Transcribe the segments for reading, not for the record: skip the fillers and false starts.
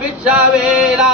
विश्वेला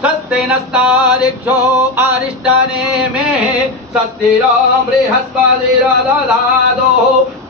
स्वस्ति नस्तारिक्षो अरिष्टने मे स्वस्तिरो बृहस्पतिर्दधातु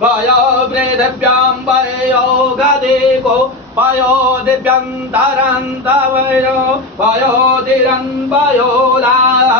वयो वृद्भ्यां वयो गदेको वयो दिव्यन्तरन्तवयो वयो दिरन्वयोलाः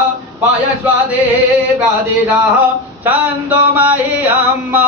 वयस्वदेवदिरः छन्दोमह्यम् ॐ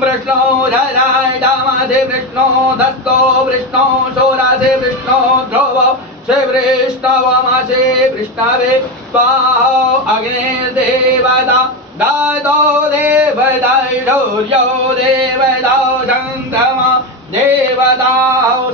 वृष्णो धरायमधि वृष्णो धस्तो वृष्णो शोरसि वृष्णो ध्रुव श्री वृष्णवमसि वृष्णवे स्वाहा अग्निर्देवता दादो देवता शौर्यो देवता चन्द्रमा देवता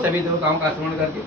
सभी देवताओं का स्मरण करके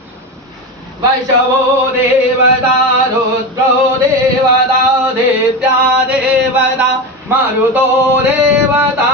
वैशवो देवता रुद्रो देवता दित्या देवता मरुतो देवता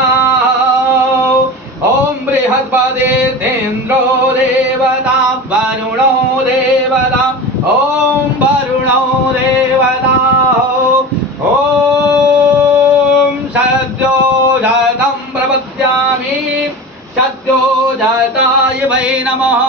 ओम बृहस्पतिर्देन्द्रो देवता वरुणो देवता ओम वरुणो देवता ओम सद्यो जातं प्रपद्यामि सद्यो जाताय वै नमः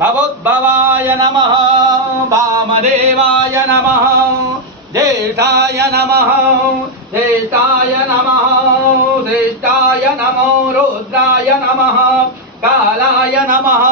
भवोद्भवाय नमः वामदेवाय नमः ज्येष्ठाय नमः ज्येष्ठाय नमः श्रेष्ठाय नमो रुद्राय नमः कालाय नमः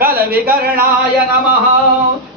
कलविकर्णाय नमः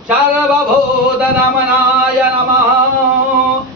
सर्वभूतनमनाय नमः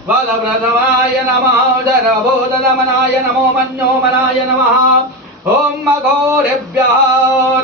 बलप्रथमाय नमः सर्वभूतनमनाय नमो मन्योमनाय नमः ओम अघोरेभ्यः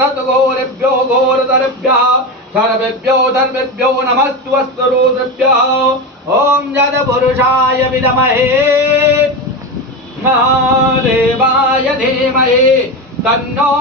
रतघोरेभ्यो घोरतरेभ्यः सर्वेभ्यो सर्वेभ्यो नमस्त्वस्तरुद्रेभ्यः ओम जडपुरुषाय विद्महे महादेवाय धीमहि तन्नो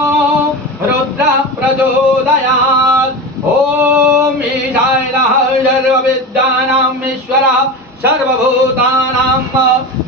रुद्रः प्रचोदयात् ओम ईशानः सर्वविद्यानाम् ईश्वरः सर्वभूतानां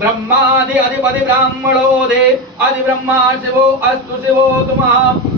ब्रह्मादि अधिपति ब्राह्मणो दे आदि ब्रह्मा शिवो अस्तु शिवो तुमः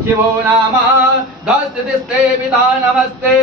शिवो नाम दस्तिस्ते पिता नमस्ते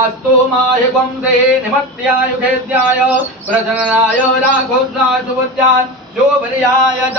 अस्तु माहि वंशे निमत्यायुखेद्याय प्रजननाय राघोद्रा शुभद्याय शुभर्याय च